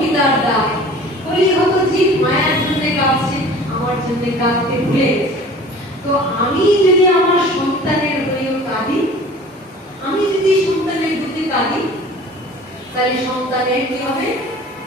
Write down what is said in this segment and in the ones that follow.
পিতার দায় বলি হতো জীব মায়ার জন্য কাঁদছে, আমার জন্য কাঁদতে ভুলে গেছে। তো আমি যদি আমার সন্তানের হয়েও কাঁদি, আমি যদি সন্তানের দুটি কাঁদি, তাহলে সন্তানের কি হবে?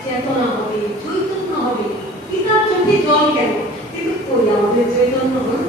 চেতনা হবে, চৈতন্য হবে। পিতার চোখে জল কেন? কিন্তু কই আমাদের চৈতন্য হল?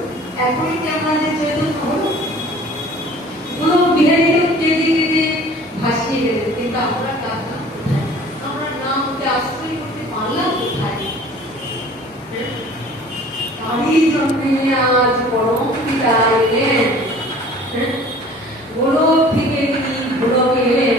এখন কি আমাদের চৈতন্য হল? কোনো বিহারীকে কেঁদে কেঁদে ভাসিয়ে গেলেন, কিন্তু আমরা কাঁদলাম কোথায়? আমরা নামকে আশ্রয় করতে পারলাম কোথায়? তারই জন্যে আজ পরম পিতা এলেন, গোলক থেকে তিনি গোলকে এলেন।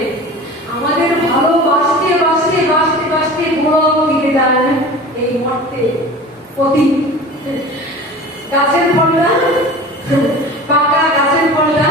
আমাদের ভালোবাসতে বাসতে বাসতে বাসতে গোলক থেকে যান এই মর্তে। প্রতি গাছের ফলটা, পাকা গাছের ফলটা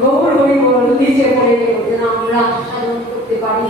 গোবর হয়ে নিচে পড়ে গেল, যেন আমরা আস্বাদন করতে পারি,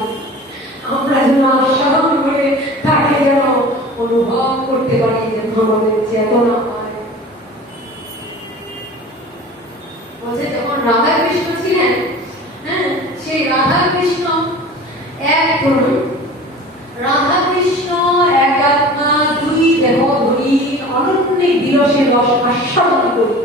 আমরা যেন আস্বাদন করে তাকে যেন অনুভব করতে পারি, যেন আমাদের চেতনা হয়। বলছে যখন রাধা কৃষ্ণ ছিলেন, হ্যাঁ, সেই রাধা কৃষ্ণ এক করুন, রাধা কৃষ্ণ এক আত্মা দুই দেহ ধরি অনন্য বিরসে রস আস্বাদন করি।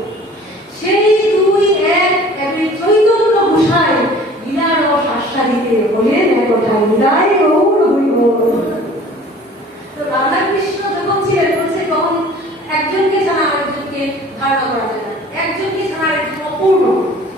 সেই দুই এক চৈতন্য ঘোষায় লীলা রস আস্বাদিতে বলেন একথায় লীলায় গৌর হরি বল। তো রাধা কৃষ্ণ যখন ছিলেন, বলছে তখন একজনকে ছাড়া আরেকজনকে ধারণা করা যায় না, একজনকে ছাড়া আরেকজন অপূর্ণ,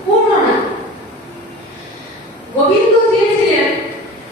পূর্ণ না। গোবিন্দ চেয়েছিলেন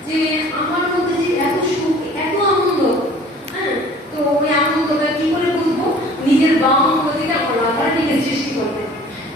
যে আমার মধ্যে যে এত সুখ, এত আনন্দ, হ্যাঁ, তো ওই আনন্দটা কি করে বুঝবো? নিজের বাম অঙ্গ থেকে আমার রাধারানীকে সৃষ্টি করবেন।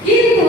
কিন্তু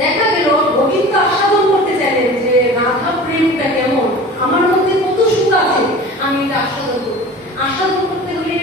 দেখা গেল গোবিন্দ আস্বাদন করতে চাইলেন যে রাধা প্রেমটা কেমন, আমার মধ্যে কত সুখ আছে, আমি এটা আস্বাদন করব। আস্বাদন করতে হলে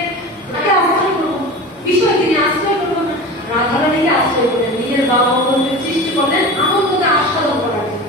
তাকে আশ্রয় করবো, বিষয় তিনি আশ্রয় করবো না, রাধারানীকে আশ্রয় করলেন, নিজের বাবা অঙ্গকে সৃষ্টি করলেন আনন্দটা আস্বাদন করার জন্য।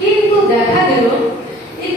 কিন্তু দেখা গেল কি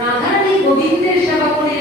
রাধারানী গোবিন্দের সেবা করে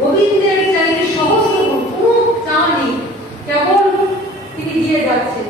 গোবিন্দের চাইতে সহস্র কোনো চা নেই, কেবল তিনি দিয়ে যাচ্ছেন,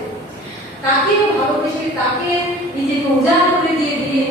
তাকেও ভালোবেসে তাকে নিজেকে উজাড় করে দিয়ে দিয়ে,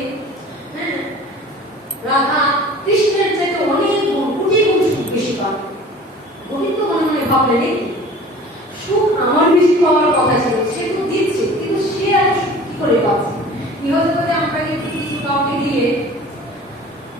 হ্যাঁ, রাধা কৃষ্ণের চাইতে অনেক গুণ, কোটি গুণ সুখ বেশি পান। গোবিন্দ মনে মনে ভাবলেন সুখ আমার বেশি পাওয়ার কথা ছিল, সে তো দিচ্ছে, কিন্তু সে আর সুখ কি করে পাচ্ছে? কি হতে পারে আমরা কিন্তু কিছু কাউকে দিয়ে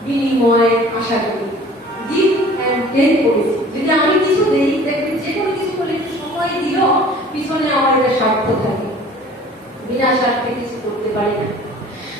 বিনিময় আশা করি, গিভ অ্যান্ড টেক করেছি। যদি আমি কিছু দেই, দেখবেন যে কোনো কিছু করলে একটু সময় দিলেও পিছনে আমার একটা স্বার্থ থাকে, বিনা স্বার্থে কিছু করতে পারি না।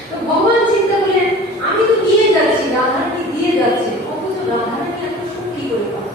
তো ভগবান চিন্তা করলেন আমি তো নিয়ে যাচ্ছি, রাধারানী দিয়ে যাচ্ছে, অথচ রাধারানী এত সুখ কি করে পাবে?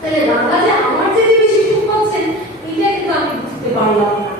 তাহলে রাধা যে আমার চেয়ে বেশি সুখ পাচ্ছেন, এটা কিন্তু আমি বুঝতে পারলাম না।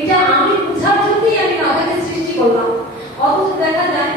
এটা আমি বুঝার জন্যই আমি রাধাকে সৃষ্টি করলাম, অথচ দেখা যায়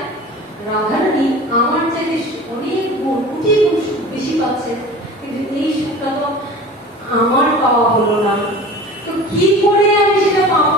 রাধারানী আমার চেয়ে অনেক গুণ, কোটি গুণ সুখ বেশি পাচ্ছেন, কিন্তু এই সুখটা তো আমার পাওয়া হলো না। তো কি করে আমি সেটা পাবো?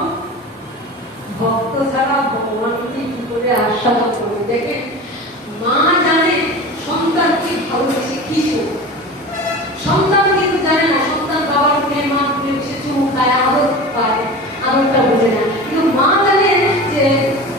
ভক্ত ছাড়া ভগবানকে কি করে আস্বাদন করবে? দেখেন, মা জানে সন্তানকে ভালোবেসে কি সুখ, সন্তান কিন্তু জানে না সন্তান বাবার কোলে মা কোলে বসে চুমু খায়, আদর পায়, আদরটা বোঝে না। কিন্তু মা জানে যে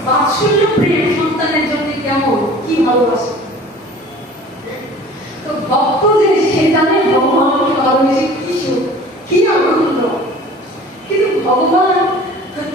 বাৎসল্য প্রেম সন্তানের জন্য কেমন, কি ভালোবাসে। তো ভক্ত যে সে জানে ভগবানকে ভালোবেসে কি সুখ, কি আনন্দ, কিন্তু ভগবান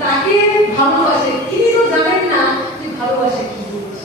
তাকে ভালোবাসে, তিনি তো জানেন না যে ভালোবাসে কি জিনিস,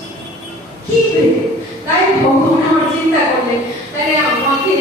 কি ভেবে। তাই ভগবান আমার চিন্তা করলেন তাই আমাকে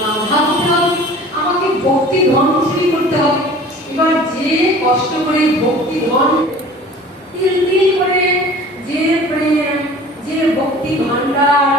রাধা হতে হবে, আমাকে ভক্তি ধন চুরি করতে হবে। এবার যে কষ্ট করে ভক্তি ধন তিল তিল করে যে প্রেম, যে ভক্তি ভান্ডার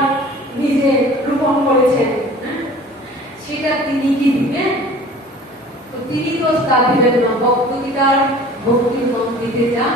নিজে রূপণ করেছেন, সেটা তিনি কি দিবেন? তো তিনি তো তা দিবেন না। ভক্ত কি তার ভক্তির ধন দিতে চান?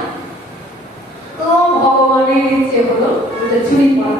তো ভগবানের ইচ্ছে হলো ওটা চুরি করা,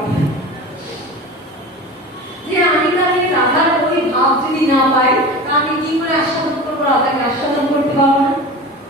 যে আমি তাহলে রাধার ওই ভাব যদি না পাই, তা আমি কি করে আস্বাদন করবো? রাধাকে আস্বাদন করতে পারবো না।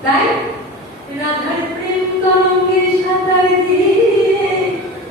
তাই রাধার প্রেম তরঙ্গের সাঁতার দিয়ে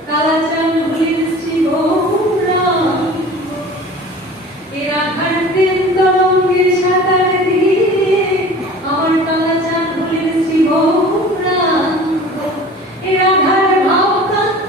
কালাচান হলেন শ্রী গৌরাঙ্গ, এ রাধার প্রেম তরঙ্গের সাঁতার দিয়ে আমার কালাচান হলেন শ্রী গৌরাঙ্গ, এ রাধার ভাব কান্ত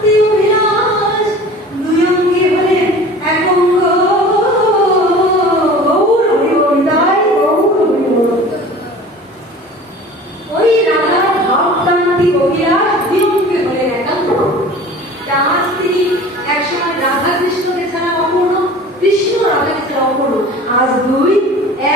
আজ দুই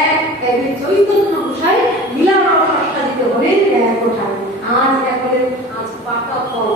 এক একে চৈতন্য গোসাই মিলার অবস্থা দিতে হলে এক কোঠায় আজ এক হলে আজ পাকা ফল।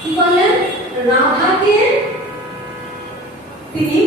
কি বললেন? রাধাকে তিনি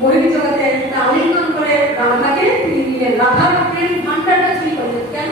বহির্জগতে আলিঙ্গন করে রাধাকে তিনি নিলেন। রাধার প্রেম ভান্ডারটা চুরি করলেন কেন?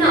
না,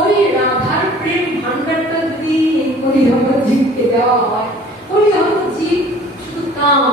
ওই রাধার প্রেম ভান্ডারটা যদি পরিধর্ম জীবকে দেওয়া হয়, পরিধর্ম জীব শুধু কাম,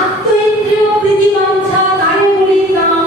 আত্ম ইন্দ্রিয় প্রীতিবাঞ্ছা তাই বলি কাম,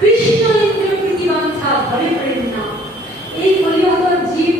কৃষ্ণ ইন্দ্রিয় প্রীতিবাঞ্ছা ধরে প্রেম না। এই পরিহত জীব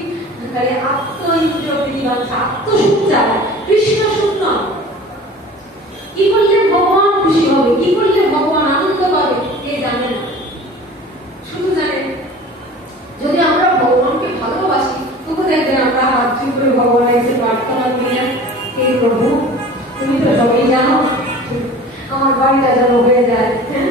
তাহলে আত্ম ইন্দ্রিয় প্রীতিবাঞ্ছা আত্মসুখ চায়, কৃষ্ণ সুখ নয়। কি করলে ভগবান খুশি হবে, কি করলে ভগবান আনন্দ পাবে এ জানেন না। শুধু জানেন যদি আমরা ভগবানকে ভালোবাসি তবু দেখবেন আমরা হাত জোর করে ভগবানের কাছে প্রার্থনা করি, হে প্রভু তুমি তো সবই জানো, আমার বাড়িটা যেন হয়ে যায়,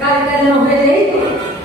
গাড়িটা যেন হয়ে যায়,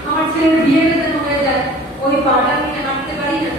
আমার ছেলের বিয়েটা যেন হয়ে যায়, ওই পাটা নিয়ে হাঁটতে পারি না,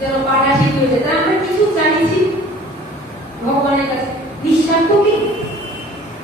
যেন পাটা ঠিক হয়ে যায়। তাই আমরা কিছু চাইছি ভগবানের কাছে, বিশ্বাস করি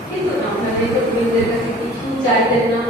কিন্তু আমরা নিজের কাছে কিছু চাইতেন না,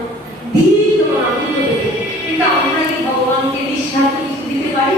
দিই তোমার আনন্দ দেবে। কিন্তু আমরা কি ভগবানকে বিশ্বাস কিছু দিতে পারি?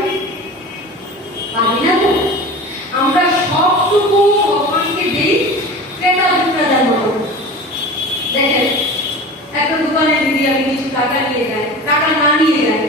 পারি না তো। আমরা সবটুকু ভগবানকে দিই ক্রেতা বিক্রেতার মতো। দেখেন একটা দোকানে যদি আমি কিছু টাকা নিয়ে যাই, টাকা না নিয়ে যাই,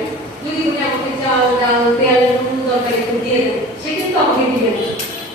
যদি তুমি আমাকে চাল ডাল তেল নুন তরকারি একটু দিয়ে দেবে, সে কিন্তু আমাকে দিবে না।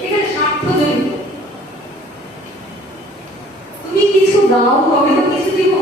এখানে স্বার্থ জড়িত। তুমি কিছু দাও তবে তো কিছু দিব,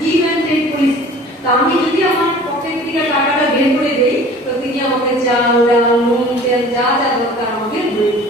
গিভ অ্যান্ড টেক পলিসি। তা আমি যদি আমার পকেট থেকে টাকাটা বের করে দেই তো তুমি আমাকে চাল ডাল নুন তেল যা যা দরকার আমাকে দিয়ে দিবে।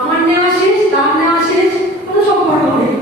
আমার নেওয়া শেষ, তার নেওয়া শেষ, কোনো সম্পর্ক নেই।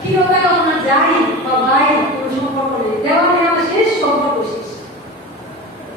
কিরকম আমরা যাই বা ভাই কোনো সম্পর্ক নেই, দেওয়া নেওয়া শেষ, সম্পর্ক শেষ।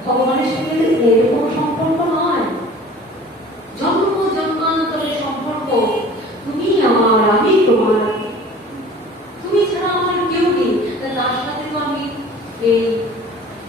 ভগবানের সঙ্গে এরকম সম্পর্ক নয়, জন্ম জন্মান্তরের সম্পর্ক। তুমি আমার, আমি তোমার, তুমি ছাড়া আমার কেউ নেই। তার সাথে তো আমি এই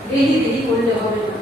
দেহি দেহি করলে হবে না।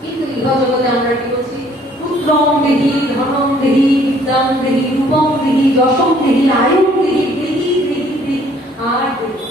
কিন্তু ইহ জগতে আমরা কি বলছি? পুত্রম দেহি, ধনম দেহি, বিদ্যাম দেহি, রূপম দেহি, যশম দেহি, আয়ুম দেহি, দেহি দেহি দেহি আর দেহি।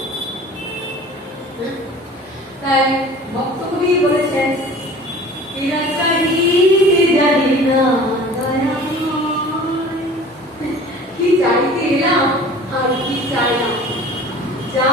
তাই ভক্ত কবি বলেছেন এরা চাইতে জানি না কি চাইতে এলাম আর কি চাইলাম, যা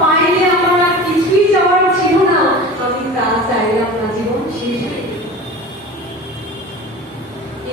পাইলে আমার আর কিছুই চাওয়ার ছিল না, আমি তা চাইলাম না, জীবন শেষ হয়ে গেল।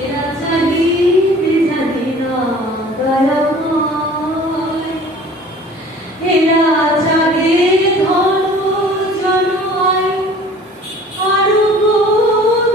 এরা চাইতে জানি না দয়াময়, এরা চাগে ধন জনয় আরো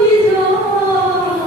বিজয়,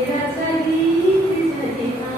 এরা চাইতে জানি না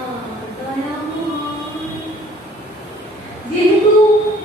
দয়াময়। যেহেতু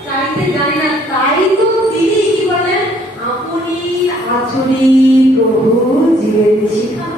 চাইতে জানি না তাই তো তিনি কি বলেন? আপনি আচরি প্রভু জীবের শিখা।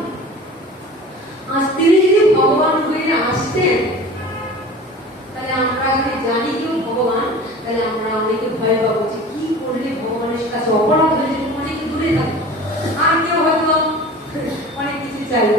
আজ তিনি যদি ভগবান হয়ে আসতেন তাহলে আমরা যদি জানি কেউ ভগবান, তাহলে আমরা অনেকে ভয় পাবো যে কি করলে ভগবানের কাছে অপরাধ হয়ে যেত, অনেক দূরে থাকবো। আর কেউ হয়তো অনেক কিছু চাইব,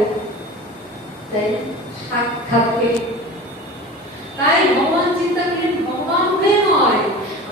তাই সাক্ষাৎ পেয়ে। তাই ভগবান চিন্তা করেন ভগবান হয়ে নয়,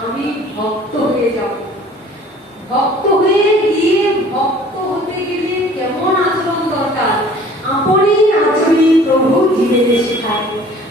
আমি ভক্ত হয়ে যাব। ভক্ত হয়ে গিয়ে ভক্ত হতে গেলে কেমন আচরণ দরকার? আপনি আচরণী প্রভু জীবের শেখায়।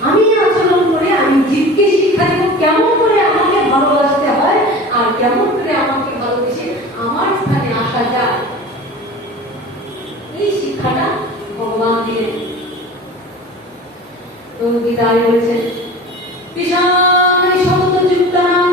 আমি আচরণ করে আমি জীবকে শিক্ষা দেব কেমন করে আমাকে ভালোবাসতে হয় আর কেমন করে আমাকে ভালোবেসে আমার স্থানে আসা যায়। এই শিক্ষাটা ভগবান দিলেন। তো বিদায় বলেছেন বিশাল শব্দ যুক্তাং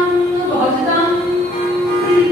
ভজতাং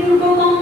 পূর্বকম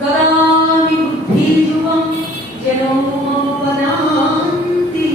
গদামি বুদ্ধি যুগম যেন বনান্তি।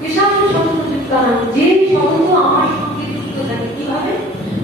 বিশাল শব্দ যুক্তাং, যে শব্দ আমার সঙ্গে যুক্ত থাকে। কিভাবে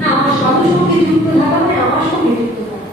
না? আমার সাধু সঙ্গে যুক্ত থাকা মানে আমার সঙ্গে যুক্ত থাকা,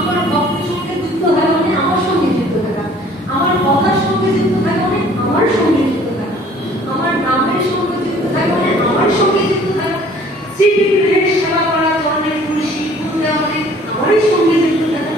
আমার ভক্তের সঙ্গে যুক্ত থাকা মানে আমার সঙ্গে যুক্ত থাকা, আমার কথার সঙ্গে যুক্ত থাকা মানে আমার সঙ্গে যুক্ত থাকা, আমার নামের সঙ্গে যুক্ত থাকা মানে আমার সঙ্গে যুক্ত থাকা, শ্রীবিগ্রহের সেবা করা, চরণের তুলসী ফুল দেওয়া মানে আমারই সঙ্গে যুক্ত থাকা।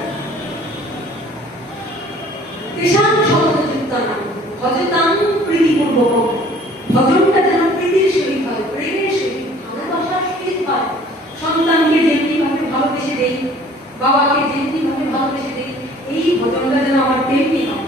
যাকে যেমনি ভাবে ভালোবেসে দিই, এই ভজনটা যেন আমার তেমনি হয়।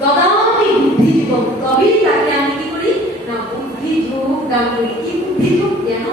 দদামি বুদ্ধি যুগ, তবেই তাকে আমি কি করি না বুদ্ধি যোগ দান করি। কি বুদ্ধি যোগ? কেন?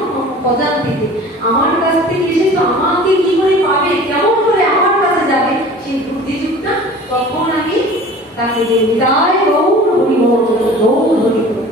পদার্থীতে আমার কাছ থেকে এসে তো আমাকে কি করে পাবে, কেমন করে আমার কাছে যাবে, সেই বুদ্ধি যুগটা তখন আমি তাকে যে হৃদয় গৌর হরি বল, গৌর হরি বল।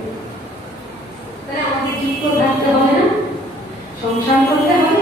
তাহলে আমাকে যুক্ত থাকতে হবে না, সংসার করতে হবে।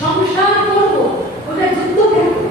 সংসার করবো, ওটা যুদ্ধ থাকবে।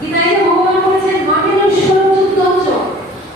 গীতায় ভগবান বলেছেন মানেশ্বর যুদ্ধ।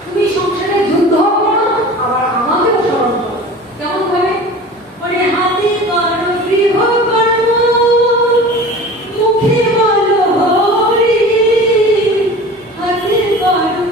তুমি সংসারে যুদ্ধ করো, আবার আমাকেও স্মরণ করো। কেমন ভাবে? মানে হাতে করো গৃহ কর্ম, মুখে বলো হরি। হাতে করো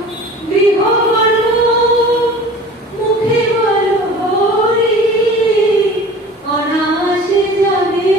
গৃহ কর্ম, মুখে বলো হরি। অনায়াসে যাবে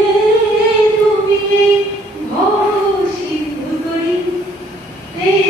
তুমি ভব সিন্ধু তরী। এই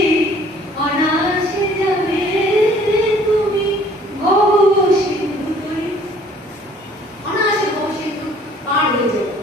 অনায়াসে যাবে তুমি ভব সিন্ধু তরী। অনায়াসে ভব সিন্ধু পার হয়ে যাবে।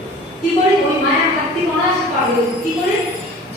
কি করে? ওই মায়ার হাত থেকে অনায়াসে পার হয়ে যাবে। কি করে?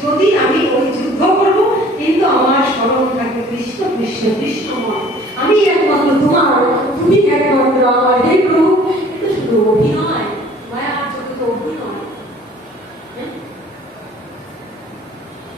যদি আমি ওই যুদ্ধ করবো, কিন্তু আমার স্মরণ থাকবে কৃষ্ণ কৃষ্ণ কৃষ্ণময়, আমি একমাত্র তোমার, তুমি একমাত্র আমার। হে প্রভু, এটা শুধু অভিনয়, মায়ার চোখে তো অভিনয়।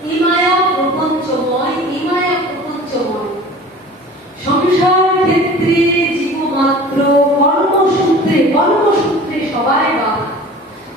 এই মায়া প্রপঞ্চময়, এই মায়া প্রপঞ্চময়। সংসার ক্ষেত্রে জীবমাত্র কর্মসূত্রে, কর্মসূত্রে সবাই বাধা।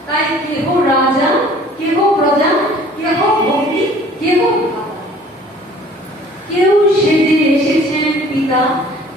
তাই কেহ রাজা, কেহ প্রজা, কেহ ভক্তি, কেহ ভাতা। কেউ সেজে এসেছেন পিতা,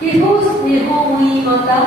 কেহ স্নেহময়ী মাতা।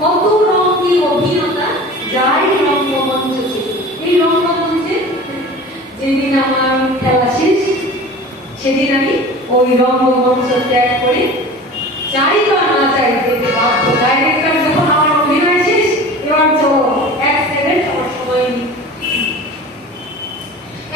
কত রঙে অভিনেতা, যাই রঙ্গমঞ্চ ছিল। এই রঙ্গমঞ্চে যেদিন আমার খেলা শেষ, সেদিন আমি ওই রঙ্গমঞ্চ ত্যাগ করে চাই বা না চাই যেতে বাধ্য। ডাইরেক্টর যখন আমার অভিনয় শেষ, এবার চলো এক সেকেন্ড আমার সময় নেই,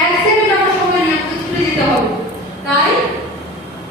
এক সেকেন্ড আমার সময় নিয়ে আমাকে ছুটে যেতে হবে। তাই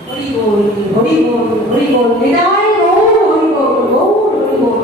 হরি বল, হরি বল, হরি বল, হৃদয় গৌর হরি বল, গৌর হরি বল।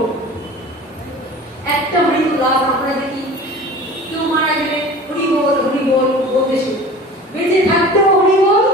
একটা মৃত্যু লাশ আমরা দেখি, কেউ মারা গেলে হরি বল, হরি বল বলতে শুনি। বেঁচে থাকতেও হরি বল,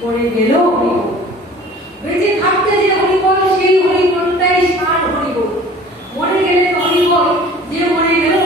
মরে গেলেও হরি বল। বেঁচে থাকতে যে হরি বল, সেই হরি বলটাই সার হরি বল। মরে গেলে তো হরি বল, যে মরে গেল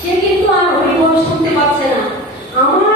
সে কিন্তু আর হরি বল শুনতে পাচ্ছে না। আমাকে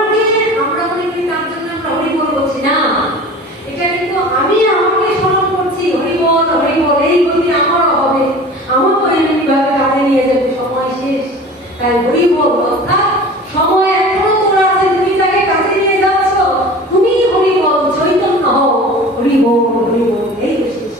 আমরা মনে করি তার জন্য আমরা হরি বল বলছি না, এটা কিন্তু আমি আমাকে স্মরণ করছি। হরি বল, হরি বল, এই গতি আমারও হবে, আমাকে এমনি ভাবে কাজে নিয়ে যাবে, সময় শেষ। তাই হরি বল অর্থাৎ সময় এখনো তোর আছে, তুমি তাকে কাজে নিয়ে যাচ্ছ, তুমি হরি বল, চৈতন্য হও, হরি বল, হরি বল, এই শেষ।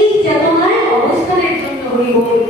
এই চেতনায় অবস্থানের জন্য হরি বল।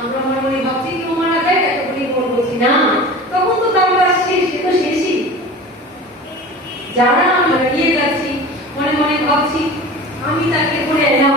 আমরা মনে মনে ভাবছি কেউ মারা যায় তাকে হরি বল বলছি না, তখন তো তার কাজ শেষ, সে তো শেষই। যারা আমরা নিয়ে যাচ্ছি, মনে মনে ভাবছি আমি তাকে করে এলাম,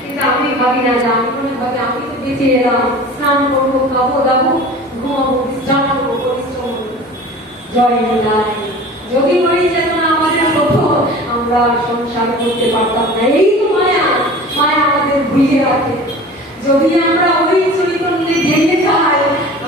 কিন্তু আমি ভাবি না যে আমি মনে ভাবি আমি তো বেঁচে এলাম, স্নান করবো, খাবো দাবো, ঘুমাবো, বিশ্রাম করবো, পরিশ্রম করবো। জয় নিতাই। যদি ওই চেতনা আমাদের হতো, আমরা সংসার করতে পারতাম না। এই তো মায়া, মায়া আমাদের ভুলিয়ে রাখে। যদি আমরা ওই চৈতন্যে ভেঙে যাই,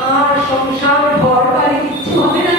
আর সংসার ঘর বাড়ি কিচ্ছু হবে না,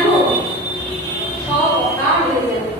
সব অকাল হয়ে যাবে।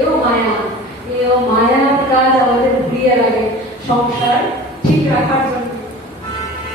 এও মায়া, এও মায়ার কাজ আমাদের ভুলিয়ে রাখে সংসার ঠিক রাখার জন্য,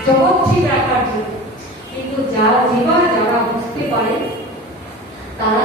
জগৎ ঠিক রাখার জন্য। কিন্তু যারা যারা বুঝতে পারে, তারা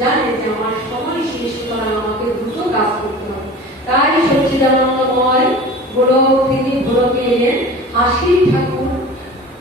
জানে যে আমার সময় শেষ, সুতরাং আমাকে দ্রুত কাজ করতে হবে। তাই সচ্চিদানন্দময় গোলক থেকে গোলকে এলেন, হাসির ঠাকুর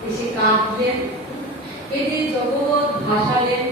এসে কাঁদলেন, কেঁদে জগৎ ভাসালেন।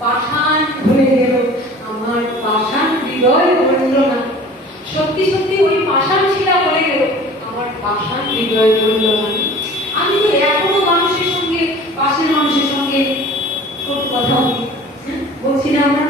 পাষাণ ধরে গেল, আমার পাষাণ হৃদয় ধরল না। সত্যি সত্যি ওই পাষাণ শিলা বলে গেল, আমার পাষাণ হৃদয় ধরল না। আমি তো এখনো মানুষের সঙ্গে, পাশের মানুষের সঙ্গে কথা বলছি না, আমরা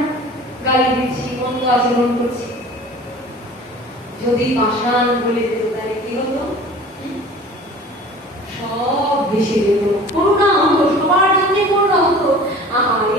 গালি দিচ্ছি, মন্দ আচরণ করছি। যদি পাষাণ বলে যেত তাহলে কি হতো? সব ভেসে যেত, করুণা হতো, সবার জন্য করুণা হতো।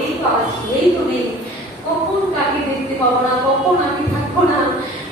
এই তো আছি, এই তো নেই, কখন কাকে দেখতে পাবো না, কখন আমি থাকবো না,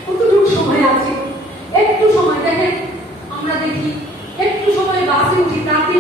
কতটুকু সময় আছে। একটু সময় দেখেন, আমরা দেখি একটু সময় বাসে উঠি, তাতে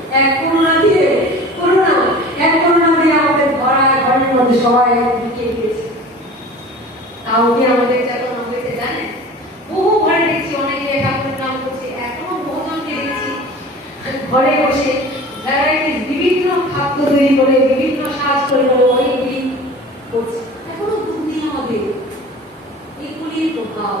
ভাব।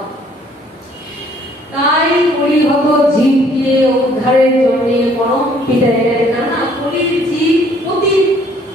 তাই পরিহত জীবকে উদ্ধারের জন্য পরম পিতা এলেন। না কলির জীব অতি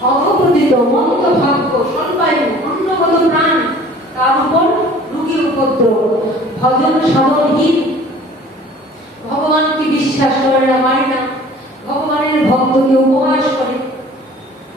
অধপতিত মন্দ ভাগ্য স্বল্পায়ু অন্নগত প্রাণ, তার উপর রোগী উপদ্রব, ভজন সাধনহীন, ভগবানকে বিশ্বাস করে না, মানে না, ভগবানের ভক্তকে উপহাস করে।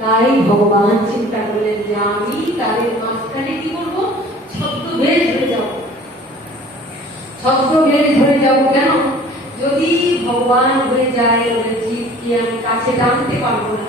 তাই ভগবান চিন্তা করলেন যে আমি তাদের মাঝখানে কি করবো, ছদ্মবেশ ধরে যাবো। ছদ্মবেশ ধরে যাবো কেন? যদি ভগবান হয়ে যায় ওদের জীবকে আমি কাছে টানতে পারবো না।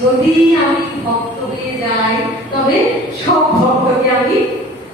যদি আমি ভক্ত হয়ে যাই তবে সব ভক্তকে আমি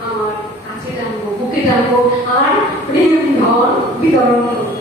আমার কাছে টানবো, বুকে টানবো, আর প্রেম ধন বিতরণ করবো।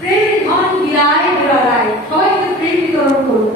প্রেম ধন বিরায় বেড়ায়, সবাইকে প্রেম বিতরণ করবো।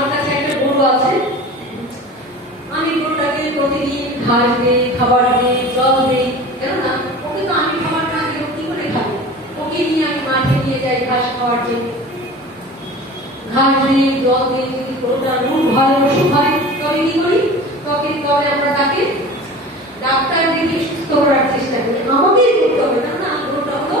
ডাক্তার দেখে সুস্থ করার চেষ্টা করি, আমাকেই করতে হবে, না আগ্রহটা হলো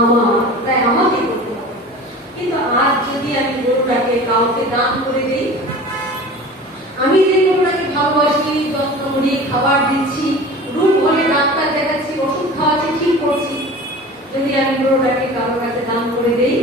আমার, তাই আমাকে করতে হবে। কিন্তু আজ যদি আমি গরুটাকে কাউকে দান করে দিই, আমি যে গরুটাকে ভালোবাসি, যত্ন করি, খাবার দিচ্ছি, রুম ঘরে ডাক্তার দেখাচ্ছি, ওষুধ খাওয়াচ্ছি, ঠিক করছি, যদি আমি গরুটাকে কারোর কাছে দান করে দিই,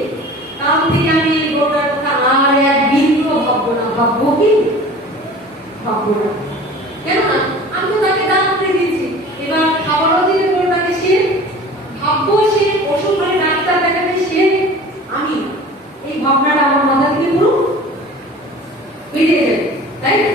কাল থেকে আমি এই গরুটার কথা আর এক বিন্দু ভাববো না। ভাববো কি? ভাববো না। কেননা আমি তো তাকে দান করে দিচ্ছি, এবার খাবারও দিলে গরুটাকে সে ভাববো, সে ওষুধ ঘরে ডাক্তার দেখাবে, সে আমি, এই ভাবনাটা আমার মাথা থেকে পুরো বেরিয়ে যাবে, তাই না?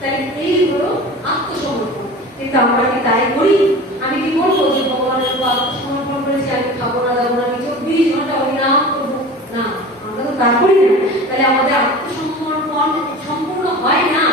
তাই এই হলো আত্মসমর্পণ। কিন্তু আমরা কি তাই করি? আমি কি বলবো যে ভগবানের উপর আত্মসমর্পণ করেছি, আমি খাবো না, যাবো না, আমি 24 ঘন্টা হরিনাম করবো? না, আমরা তো তা করি না। তাহলে আমাদের আত্মসমর্পণ সম্পূর্ণ হয় না।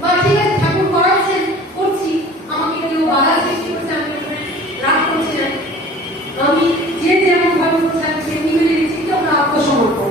বা ঠিক আছে, ঠাকুর করাচ্ছেন, করছি, আমাকে কেউ বাধা সৃষ্টি করছে, আমি রাগ করছি না, আমি যে যেমন ভাবে করছি আমি সেমনি মেনে নিচ্ছি, তো আমরা আত্মসমর্পণ।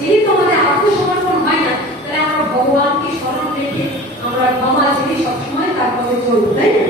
যেহেতু আমাদের আত্মসমর্পণ হয় না, তাহলে আমরা ভগবানকে স্মরণ রেখে আমরা ক্ষমা চেয়ে সবসময় তার পথে চলবো, তাই না?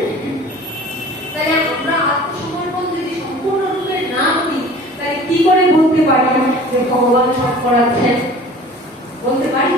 তাই আমরা আত্মসমর্পণ যদি সম্পূর্ণরূপে না করি, তাহলে কি করে বলতে পারি যে ভগবান সব করাচ্ছেন? বলতে পারি?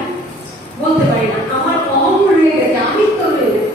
বলতে পারি না। আমার অহং রয়ে গেছে, আমিত্ব রয়ে গেছে।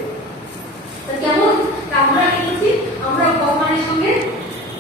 কেমন আমরা কি করছি? আমরা ভগবানের সঙ্গে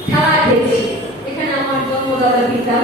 খেলা খেলছি। এখানে আমার জন্মদাতা পিতা,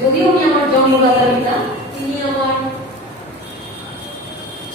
যদিও উনি আমার জন্মদাতা পিতা, তিনি আমার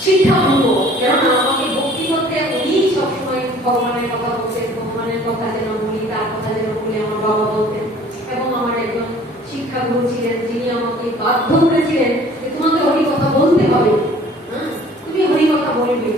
শিক্ষাগুরু, কেননা আমাকে ভক্তি করতে উনি সবসময় ভগবানের কথা বলতেন, ভগবানের কথা যেন বলি, তার কথা যেন বলি, আমার বাবা বলতেন। এবং আমার একজন শিক্ষাগুরু ছিলেন, যিনি আমাকে বাধ্য করেছিলেন যে তোমাকে হরি কথা বলতে হবে, তুমি হরি কথা বলবে।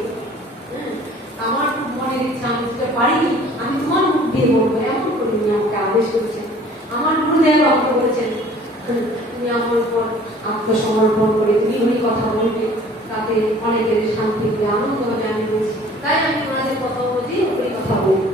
আমার খুব মনের ইচ্ছা, আমি বুঝতে পারিনি, আমি তোমার মুখ দিয়ে বলবো, এমন করে উনি আমাকে আদেশ করেছেন। আমার গুরুদেব আমাকে বলেছেন তুমি আমার উপর আত্মসমর্পণ করে তুমি হরি কথা বলবে, তাতে অনেকের শান্তি হবে, আনন্দ হবে। আমি বলছি, তাই আমি ওনাদের কথা বলছি, ওই কথা বলি।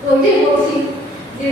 তো ওইটাই বলছি যে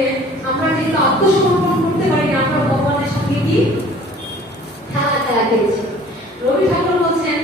আমরা যেহেতু আত্মসমর্পণ করতে পারি না, আমরা ভগবানের সঙ্গে কি খেলা খেলছি। রবি ঠাকুর বলছেন,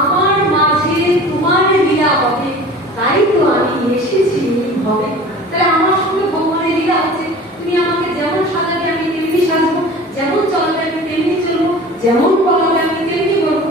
আমার মাঝে তোমার লীলা হবে, তাই তো আমি এসেছি হবে। তাহলে আমার সঙ্গে ভগবানের লীলা হচ্ছে, তুমি আমাকে যেমন সাজাবে আমি তেমনি সাজবো, যেমন চলবে আমি তেমনি চলবো, যেমন বলাবে আমি তেমনি বলবো।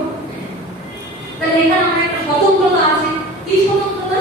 তাহলে এখানে আমার একটা স্বতন্ত্রতা আছে। কি স্বতন্ত্রতা?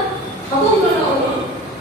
স্বতন্ত্রতা হলো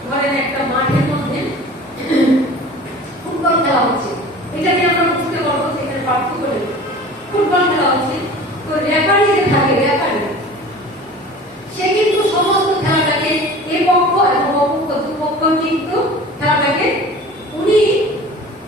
ধরেন একটা মাঠের মধ্যে ফুটবল খেলা হচ্ছে, এটাকে আমরা বুঝতে পারবো সেখানে পার্থক্য নেই। ফুটবল খেলা হচ্ছে, তো রেফারি যে থাকে, রেফারি সে কিন্তু সমস্ত খেলাটাকে এ পক্ষ এবং অপক্ষ দুপক্ষ কিন্তু খেলাটাকে উনি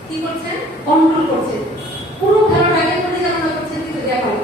কি করছেন? কন্ট্রোল করছেন, পুরো খেলাটাকে পরিচালনা করছেন কিন্তু রেফারি।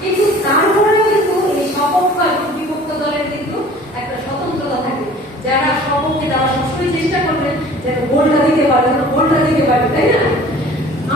কিন্তু তারপরেও কিন্তু এই সপক্ষ এবং বিপক্ষ দলের কিন্তু একটা স্বতন্ত্রতা থাকে। যারা সপক্ষে তারা সবসময় চেষ্টা করবেন যেন গোলটা দিতে পারে, যেন গোলটা দিতে পারে, তাই না?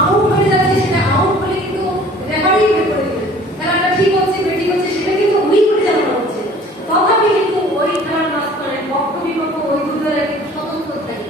আউট হয়ে যাচ্ছে, সেটা আউট হলে কিন্তু রেফারি করে দিলেন, খেলাটা ঠিক হচ্ছে বেঠিক হচ্ছে সেটা কিন্তু উনি পরিচালনা করছে। তথাপি কিন্তু ওই খেলার মাঝখানে পক্ষ বিপক্ষ ওই দুজনের কিন্তু স্বতন্ত্র থাকে।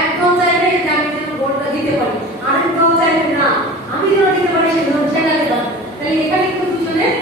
এক দল চাইবে যে আমি যেন গোলটা দিতে পারি, আরেক দল চাইবে না আমি যেন দিতে পারি, সেজন্য ঠেকাতে পারি। তাহলে এখানে কিন্তু দুজনের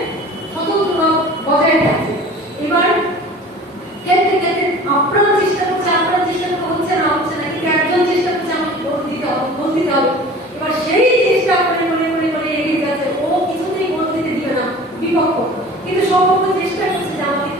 স্বতন্ত্র বজায় থাকছে। এবার খেলতে খেলতে আপনার চেষ্টা করছে, আপনার চেষ্টা হচ্ছে না, হচ্ছে না, কিন্তু একজন চেষ্টা করছে আমাকে গোল দিতে হবে, গোল দিতে হবে। এবার সেই চেষ্টা করে করে করে করে এগিয়ে যাচ্ছে, ও কিছুতেই গোল দিতে দিবে না বিপক্ষ, কিন্তু সপক্ষ চেষ্টা করছে যে আমাকে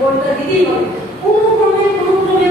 গোলটা দিতেই হবে। কোনো ক্রমে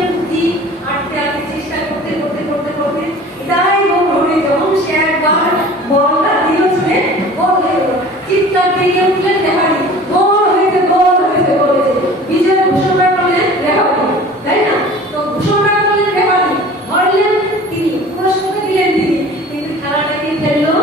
বুদ্ধি আটকে আটকে চেষ্টা করতে করতে করতে করতে এটাই গোল হয়ে যখন সে একবার বলটা দিল ছুঁড়ে গোল হয়ে গেল, চিৎকার পেয়ে উঠলেন রেফারি, গোল হয়েছে, গোল হয়েছে, গোল হয়েছে, বিজয় ঘোষণা করলেন রেফারি, তাই না? তো ঘোষণা করলেন রেফারি, ধরলেন তিনি, পুরস্কার দিলেন তিনি, কিন্তু খেলাটাকে খেললো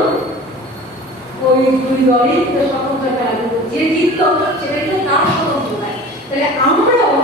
ওই দুই দলই স্বতন্ত্র খেলা, কিন্তু যে জিতলো সেটা কিন্তু তার স্বতন্ত্রতায়। তাহলে আমরাও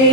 এই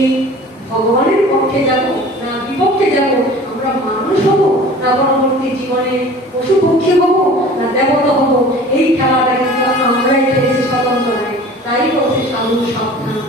ভগবানের পক্ষে যাব না বিপক্ষে যাব, আমরা মানুষ হব না পরবর্তী জীবনে পশু পক্ষী হব না দেবতা হব, এই খেলাটা কিন্তু আমরাই খেলেছি, স্বতন্ত্র নাই। তাই বলছে সাধু সাবধান।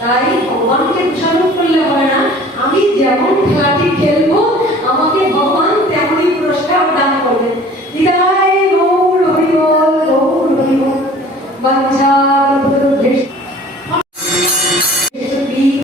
তাই ভগবানকে দোষারোপ করলে হয় না, আমি যেমন খেলাটি খেলবো আমাকে ভগবান তেমনই পুরস্কার দান করবেন। বিদায় গৌর হরি বল, গৌর হরি বল। বাঞ্ছা